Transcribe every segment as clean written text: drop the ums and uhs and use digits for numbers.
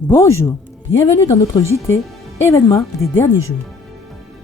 Bonjour, bienvenue dans notre JT événement des derniers jours.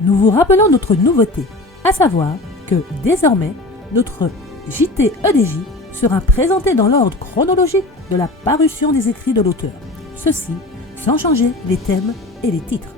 Nous vous rappelons notre nouveauté, à savoir que désormais, notre JT EDJ sera présenté dans l'ordre chronologique de la parution des écrits de l'auteur. Ceci sans changer les thèmes et les titres.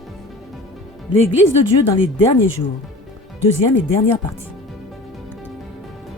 L'Église de Dieu dans les derniers jours, deuxième et dernière partie.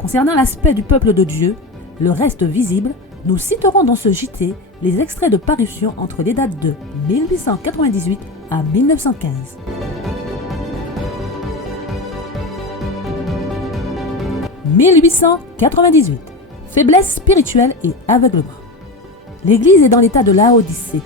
Concernant l'aspect du peuple de Dieu, le reste visible, nous citerons dans ce JT les extraits de parution entre les dates de 1898 à 1915. « 1898. Faiblesse spirituelle et aveuglement. L'Église est dans l'état de Laodicée.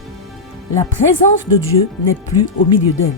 La présence de Dieu n'est plus au milieu d'elle.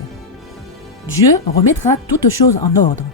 Dieu remettra toutes choses en ordre.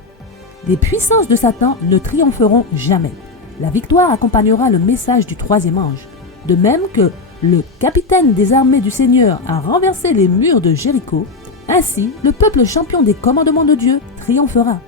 Les puissances de Satan ne triompheront jamais. La victoire accompagnera le message du troisième ange. De même que le capitaine des armées du Seigneur a renversé les murs de Jéricho, ainsi le peuple champion des commandements de Dieu triomphera,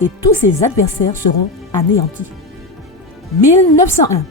et tous ses adversaires seront anéantis. 1901.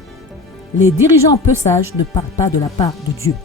Les dirigeants peu sages ne parlent pas de la part de Dieu.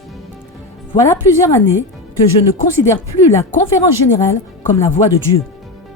Voilà plusieurs années que je ne considère plus la conférence générale comme la voix de Dieu.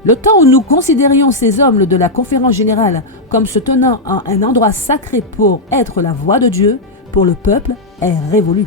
Le temps où nous considérions ces hommes de la conférence générale comme se tenant en un endroit sacré pour être la voix de Dieu pour le peuple est révolu.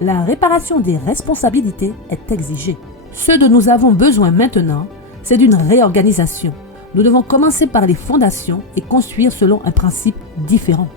La réparation des responsabilités est exigée. Ce dont nous avons besoin maintenant, c'est d'une réorganisation. Nous devons commencer par les fondations et construire selon un principe différent.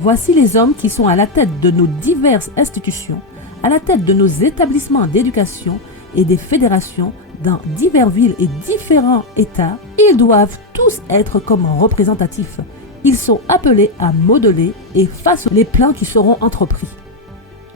Voici les hommes qui sont à la tête de nos diverses institutions, à la tête de nos établissements d'éducation et des fédérations dans diverses villes et différents États. Ils doivent tous être comme représentatifs. Ils sont appelés à modeler et façonner les plans qui seront entrepris.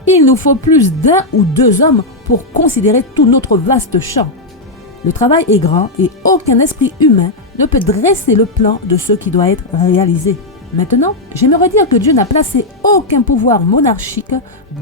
Il nous faut plus d'un ou deux hommes pour considérer tout notre vaste champ. Le travail est grand et aucun esprit humain ne peut dresser le plan de ce qui doit être réalisé. Maintenant, j'aimerais dire que Dieu n'a placé aucun pouvoir monarchique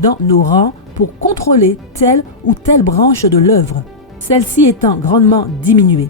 dans nos rangs pour contrôler telle ou telle branche de l'œuvre, celle-ci étant grandement diminuée.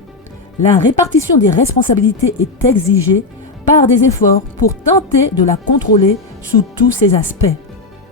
La répartition des responsabilités est exigée par des efforts pour tenter de la contrôler sous tous ses aspects.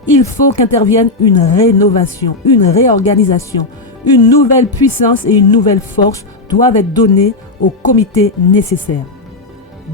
Il faut qu'intervienne une rénovation, une réorganisation, une nouvelle puissance et une nouvelle force doivent être données aux comités nécessaires.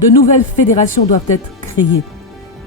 De nouvelles fédérations doivent être créées.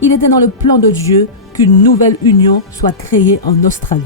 Il était dans le plan de Dieu qu'une nouvelle union soit créée en Australie.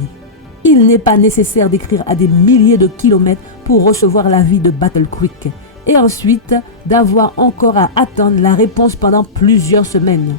Il n'est pas nécessaire d'écrire à des milliers de kilomètres pour recevoir l'avis de Battle Creek et ensuite d'avoir encore à attendre la réponse pendant plusieurs semaines.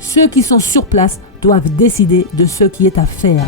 Ceux qui sont sur place doivent décider de ce qui est à faire.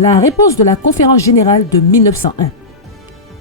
La réponse de la conférence générale de 1901.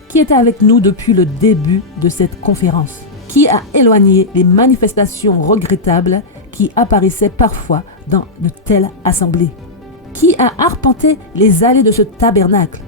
Qui était avec nous depuis le début de cette conférence? Qui a éloigné les manifestations regrettables qui apparaissaient parfois dans de telles assemblées? Qui a arpenté les allées de ce tabernacle?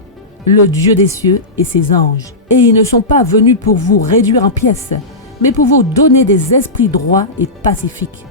Le Dieu des cieux et ses anges. Et ils ne sont pas venus pour vous réduire en pièces, mais pour vous donner des esprits droits et pacifiques.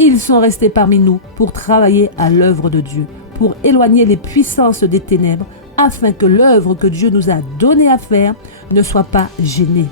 Ils sont restés parmi nous pour travailler à l'œuvre de Dieu, pour éloigner les puissances des ténèbres, afin que l'œuvre que Dieu nous a donnée à faire ne soit pas gênée.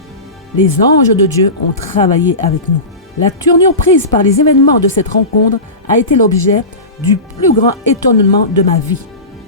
Les anges de Dieu ont travaillé avec nous. La tournure prise par les événements de cette rencontre a été l'objet du plus grand étonnement de ma vie.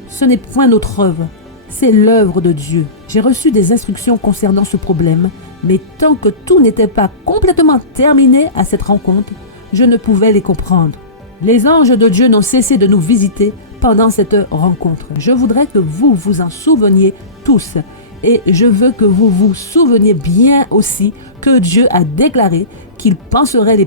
Ce n'est point notre œuvre, c'est l'œuvre de Dieu. J'ai reçu des instructions concernant ce problème, mais tant que tout n'était pas complètement terminé à cette rencontre, je ne pouvais les comprendre. Les anges de Dieu n'ont cessé de nous visiter pendant cette rencontre. Je voudrais que vous vous en souveniez tous et je veux que vous vous souveniez bien aussi que Dieu a déclaré qu'il panserait les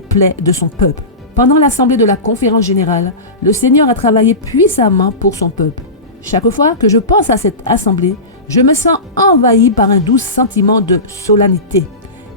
plaies de son peuple. Pendant l'assemblée de la conférence générale, le Seigneur a travaillé puissamment pour son peuple. Chaque fois que je pense à cette assemblée, je me sens envahi par un doux sentiment de solennité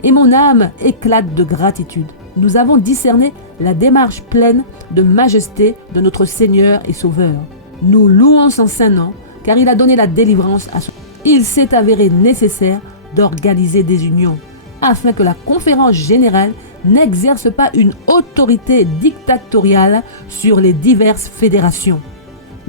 et mon âme éclate de gratitude. Nous avons discerné la démarche pleine de majesté de notre Seigneur et Sauveur. Nous louons son saint nom car il a donné la délivrance à son peuple. Il s'est avéré nécessaire d'organiser des unions afin que la conférence générale n'exerce pas une autorité dictatoriale sur les diverses fédérations.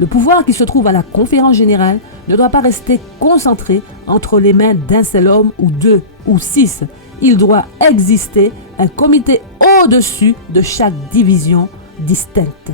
Le pouvoir qui se trouve à la conférence générale ne doit pas rester concentré entre les mains d'un seul homme ou deux ou six. Il doit exister un comité au-dessus de chaque division distincte.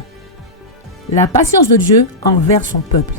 La patience de Dieu envers son peuple.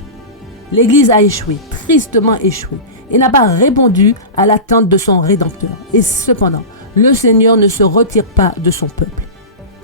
L'Église a échoué, tristement échoué, et n'a pas répondu à l'attente de son Rédempteur. Et cependant, le Seigneur ne se retire pas de son peuple.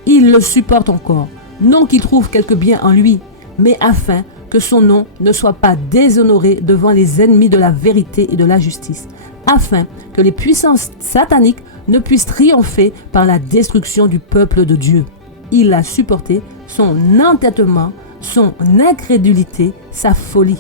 Il le supporte encore, non qu'il trouve quelque bien en lui, mais afin que son nom ne soit pas déshonoré devant les ennemis de la vérité et de la justice, afin que les puissances sataniques ne puissent triompher par la destruction du peuple de Dieu. Il a supporté son entêtement, son incrédulité, sa folie.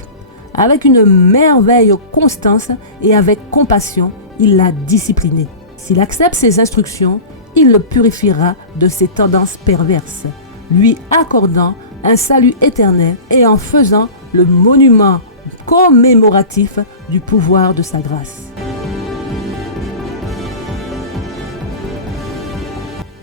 Avec une merveilleuse constance et avec compassion, il l'a discipliné. S'il accepte ses instructions, il le purifiera de ses tendances perverses, lui accordant un salut éternel et en faisant le monument commémoratif du pouvoir de sa grâce.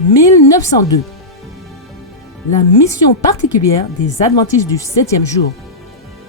1902. La mission particulière des Adventistes du 7e jour.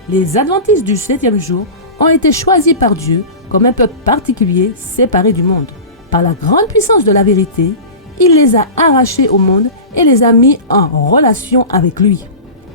Les Adventistes du 7e jour ont été choisis par Dieu comme un peuple particulier séparé du monde. Par la grande puissance de la vérité, il les a arrachés au monde et les a mis en relation avec lui.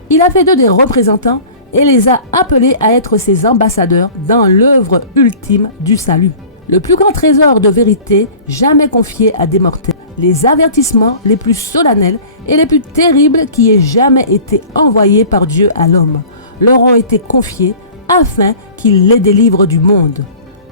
Il a fait d'eux des représentants et les a appelés à être ses ambassadeurs dans l'œuvre ultime du salut. Le plus grand trésor de vérité jamais confié à des mortels. Les avertissements les plus solennels et les plus terribles qui aient jamais été envoyés par Dieu à l'homme leur ont été confiés afin qu'il les délivre du monde.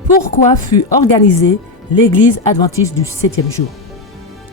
Pourquoi fut organisée l'Église adventiste du 7e jour?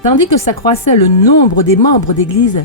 Tandis que s'accroissait le nombre des membres d'Église,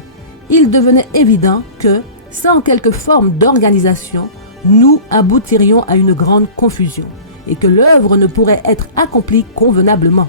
il devenait évident que, sans quelque forme d'organisation, nous aboutirions à une grande confusion et que l'œuvre ne pourrait être accomplie convenablement.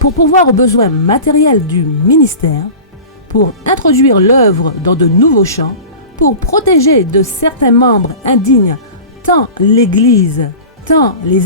Pour pourvoir aux besoins matériels du ministère, pour introduire l'œuvre dans de nouveaux champs, pour protéger de certains membres indignes tant les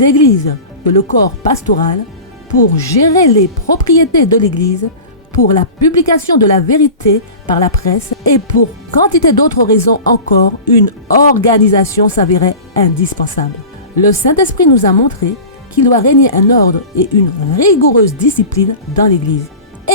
églises que le corps pastoral, pour gérer les propriétés de l'Église, pour la publication de la vérité par la presse et pour quantité d'autres raisons encore, une organisation s'avérait indispensable. Le Saint-Esprit nous a montré qu'il doit régner un ordre et une rigoureuse discipline dans l'Église,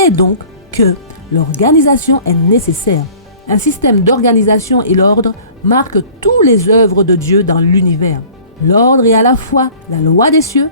et donc que l'organisation est nécessaire. Un système d'organisation et l'ordre marquent toutes les œuvres de Dieu dans l'univers. L'ordre est à la fois la loi des cieux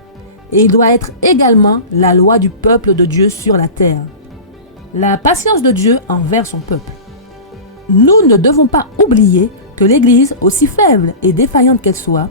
et il doit être également la loi du peuple de Dieu sur la terre. La patience de Dieu envers son peuple. Nous ne devons pas oublier que l'Église, aussi faible et défaillante qu'elle soit,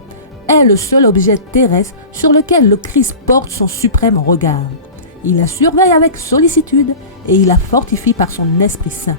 est le seul objet terrestre sur lequel le Christ porte son suprême regard. Il la surveille avec sollicitude et il la fortifie par son Esprit Saint.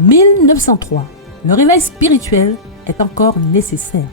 1903. Le réveil spirituel est encore nécessaire.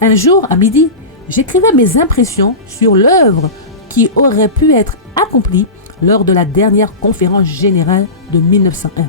Un jour, à midi, j'écrivais mes impressions sur l'œuvre qui aurait pu être accomplie lors de la dernière conférence générale de 1901.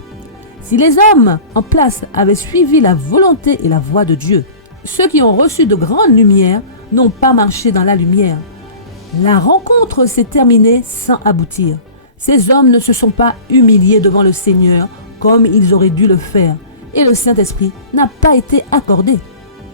Si les hommes en place avaient suivi la volonté et la voie de Dieu, ceux qui ont reçu de grandes lumières n'ont pas marché dans la lumière. La rencontre s'est terminée sans aboutir. Ces hommes ne se sont pas humiliés devant le Seigneur comme ils auraient dû le faire, et le Saint-Esprit n'a pas été accordé.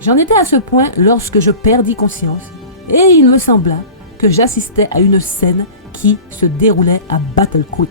J'en étais à ce point lorsque je perdis conscience, et il me sembla que j'assistais à une scène qui se déroulait à Battle Creek.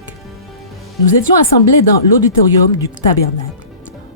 Nous étions assemblés dans l'auditorium du tabernacle.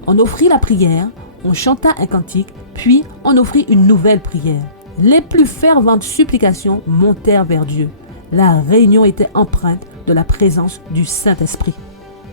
On offrit la prière, on chanta un cantique, puis on offrit une nouvelle prière. Les plus ferventes supplications montèrent vers Dieu. La réunion était empreinte de la présence du Saint-Esprit.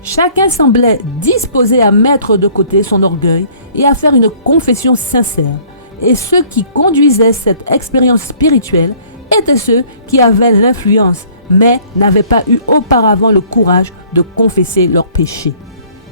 Chacun semblait disposé à mettre de côté son orgueil et à faire une confession sincère. Et ceux qui conduisaient cette expérience spirituelle étaient ceux qui avaient l'influence, mais n'avaient pas eu auparavant le courage de confesser leurs péchés.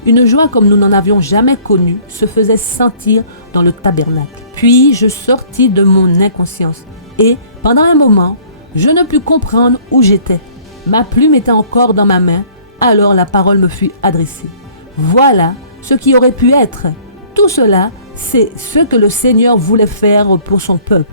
Une joie comme nous n'en avions jamais connue se faisait sentir dans le tabernacle. Puis je sortis de mon inconscience et, pendant un moment, je ne pus comprendre où j'étais. Ma plume était encore dans ma main, alors la parole me fut adressée. Voilà ce qui aurait pu être. Tout cela, c'est ce que le Seigneur voulait faire pour son peuple.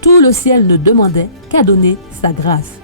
Tout le ciel ne demandait qu'à donner sa grâce.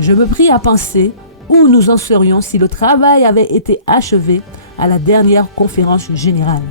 Je me pris à penser où nous en serions si le travail avait été achevé à la dernière conférence générale.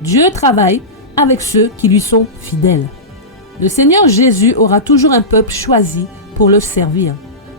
Dieu travaille avec ceux qui lui sont fidèles. Le Seigneur Jésus aura toujours un peuple choisi pour le servir.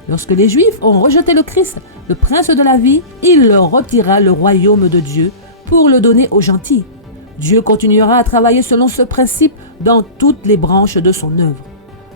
Lorsque les Juifs ont rejeté le Christ, le prince de la vie, il leur retirera le royaume de Dieu pour le donner aux gentils. Dieu continuera à travailler selon ce principe dans toutes les branches de son œuvre.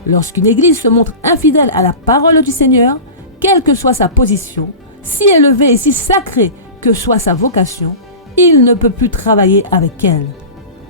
Lorsqu'une église se montre infidèle à la parole du Seigneur, quelle que soit sa position, si élevée et si sacrée que soit sa vocation, il ne peut plus travailler avec elle.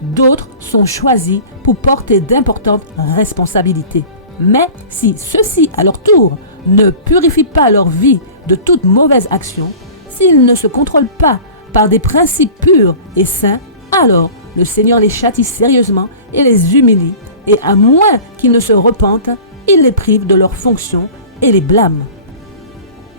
D'autres sont choisis pour porter d'importantes responsabilités. Mais si ceux-ci, à leur tour, ne purifient pas leur vie de toute mauvaise action, s'ils ne se contrôlent pas par des principes purs et saints, alors le Seigneur les châtie sérieusement et les humilie, et à moins qu'ils ne se repentent, il les prive de leurs fonctions et les blâme.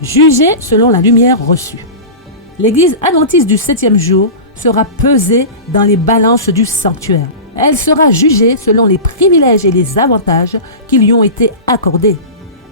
Jugez selon la lumière reçue. L'Église adventiste du 7e jour sera pesée dans les balances du sanctuaire. Elle sera jugée selon les privilèges et les avantages qui lui ont été accordés.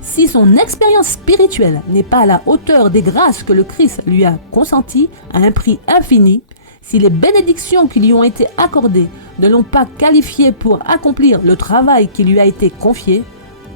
Si son expérience spirituelle n'est pas à la hauteur des grâces que le Christ lui a consenties à un prix infini, si les bénédictions qui lui ont été accordées ne l'ont pas qualifiée pour accomplir le travail qui lui a été confié,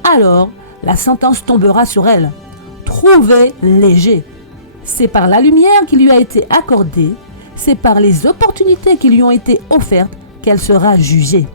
alors la sentence tombera sur elle. Trouvez léger. C'est par la lumière qui lui a été accordée, c'est par les opportunités qui lui ont été offertes qu'elle sera jugée.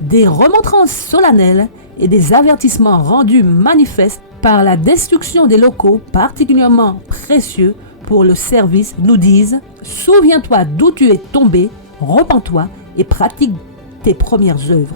Des remontrances solennelles et des avertissements rendus manifestes par la destruction des locaux particulièrement précieux pour le service nous disent « Souviens-toi d'où tu es tombé, repens-toi et pratique tes premières œuvres. »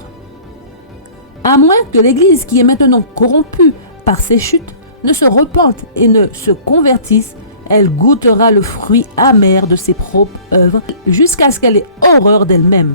À moins que l'Église qui est maintenant corrompue par ces chutes ne se repente et ne se convertisse, elle goûtera le fruit amer de ses propres œuvres jusqu'à ce qu'elle ait horreur d'elle-même.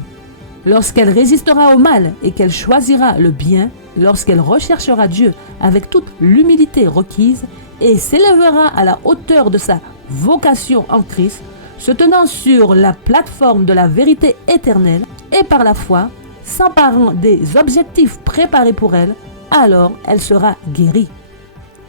Lorsqu'elle résistera au mal et qu'elle choisira le bien, lorsqu'elle recherchera Dieu avec toute l'humilité requise et s'élèvera à la hauteur de sa vocation en Christ, se tenant sur la plateforme de la vérité éternelle et par la foi, s'emparant des objectifs préparés pour elle, alors elle sera guérie.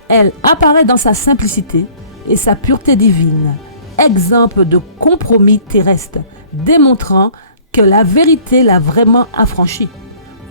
Elle apparaît dans sa simplicité et sa pureté divine, exemple de compromis terrestre, démontrant que la vérité l'a vraiment affranchie.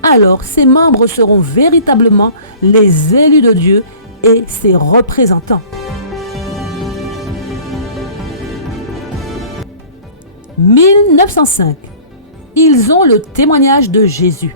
Alors ses membres seront véritablement les élus de Dieu et ses représentants. 1905. Ils ont le témoignage de Jésus.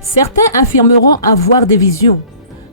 Certains affirmeront avoir des visions.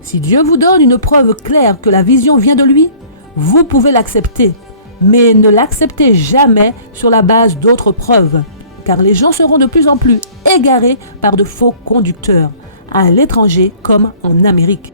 Si Dieu vous donne une preuve claire que la vision vient de lui, vous pouvez l'accepter, mais ne l'acceptez jamais sur la base d'autres preuves, car les gens seront de plus en plus égarés par de faux conducteurs, à l'étranger comme en Amérique.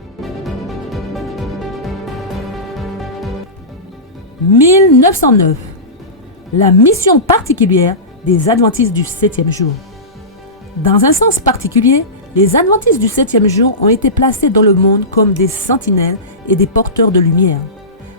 1909. La mission particulière des adventistes du 7e jour. Dans un sens particulier, les adventistes du 7e jour ont été placés dans le monde comme des sentinelles et des porteurs de lumière.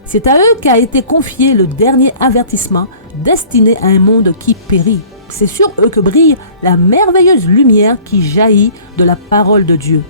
C'est à eux qu'a été confié le dernier avertissement destiné à un monde qui périt. C'est sur eux que brille la merveilleuse lumière qui jaillit de la parole de Dieu.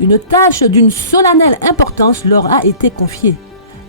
Une tâche d'une solennelle importance leur a été confiée.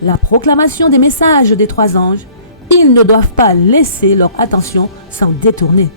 La proclamation des messages des 3 anges. Ils ne doivent pas laisser leur attention s'en détourner.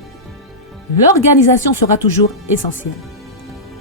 L'organisation sera toujours essentielle.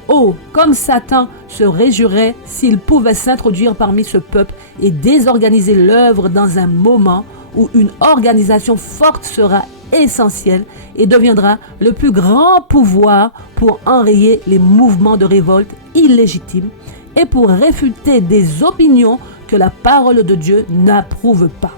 Oh, comme Satan se réjouirait s'il pouvait s'introduire parmi ce peuple et désorganiser l'œuvre dans un moment où une organisation forte sera essentielle et deviendra le plus grand pouvoir pour enrayer les mouvements de révolte illégitimes et pour réfuter des opinions que la parole de Dieu n'approuve pas.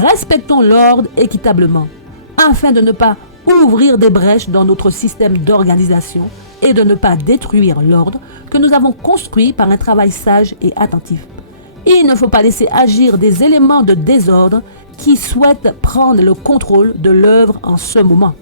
Respectons l'ordre équitablement, afin de ne pas ouvrir des brèches dans notre système d'organisation et de ne pas détruire l'ordre que nous avons construit par un travail sage et attentif. Il ne faut pas laisser agir des éléments de désordre qui souhaitent prendre le contrôle de l'œuvre en ce moment.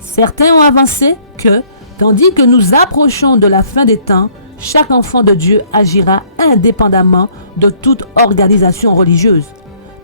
Certains ont avancé que, tandis que nous approchons de la fin des temps, chaque enfant de Dieu agira indépendamment de toute organisation religieuse.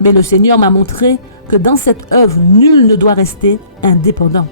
Mais le Seigneur m'a montré que dans cette œuvre, nul ne doit rester indépendant.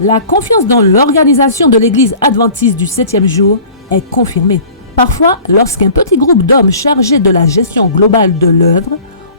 La confiance dans l'organisation de l'Église adventiste du 7e jour est confirmée. Parfois, lorsqu'un petit groupe d'hommes chargés de la gestion globale de l'œuvre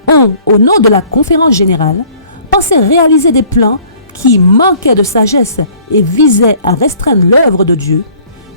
ont, au nom de la conférence générale, pensé réaliser des plans qui manquaient de sagesse et visaient à restreindre l'œuvre de Dieu,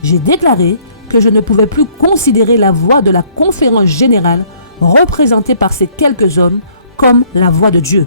j'ai déclaré que je ne pouvais plus considérer la voix de la conférence générale représentée par ces quelques hommes comme la voix de Dieu.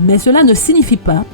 Mais cela ne signifie pas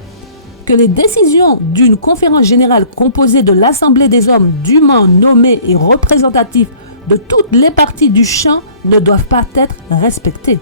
que les décisions d'une conférence générale composée de l'assemblée des hommes dûment nommés et représentatifs de toutes les parties du champ ne doivent pas être respectées.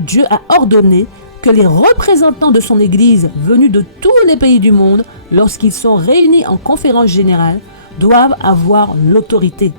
Dieu a ordonné que les représentants de son Église venus de tous les pays du monde, lorsqu'ils sont réunis en conférence générale, doivent avoir l'autorité.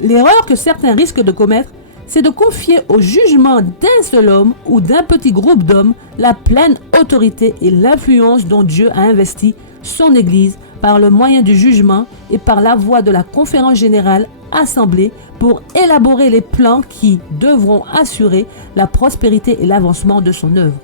L'erreur que certains risquent de commettre, c'est de confier au jugement d'un seul homme ou d'un petit groupe d'hommes la pleine autorité et l'influence dont Dieu a investi son Église par le moyen du jugement et par la voie de la conférence générale assemblée pour élaborer les plans qui devront assurer la prospérité et l'avancement de son œuvre.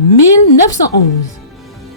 1911.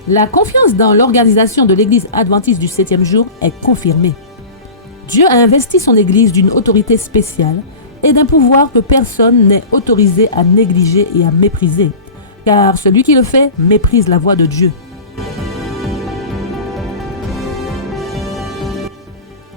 La confiance dans l'organisation de l'Église adventiste du 7e jour est confirmée. Dieu a investi son Église d'une autorité spéciale et d'un pouvoir que personne n'est autorisé à négliger et à mépriser, car celui qui le fait méprise la voix de Dieu.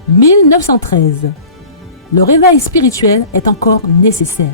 1913. Le réveil spirituel est encore nécessaire.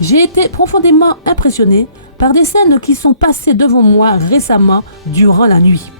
J'ai été profondément impressionné par des scènes qui sont passées devant moi récemment durant la nuit.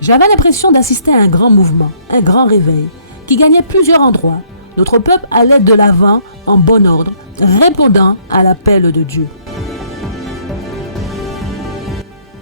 J'avais l'impression d'assister à un grand mouvement, un grand réveil, qui gagnait plusieurs endroits. Notre peuple allait de l'avant en bon ordre, répondant à l'appel de Dieu.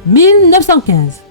1915.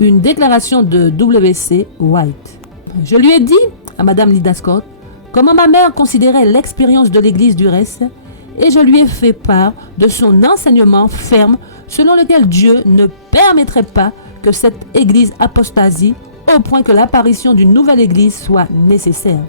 Une déclaration de W.C. White. Je lui ai dit à Madame Lida Scott comment ma mère considérait l'expérience de l'Église du reste et je lui ai fait part de son enseignement ferme selon lequel Dieu ne permettrait pas que cette Église apostasie au point que l'apparition d'une nouvelle Église soit nécessaire.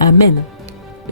Amen.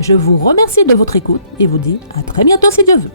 Je vous remercie de votre écoute et vous dis à très bientôt si Dieu veut.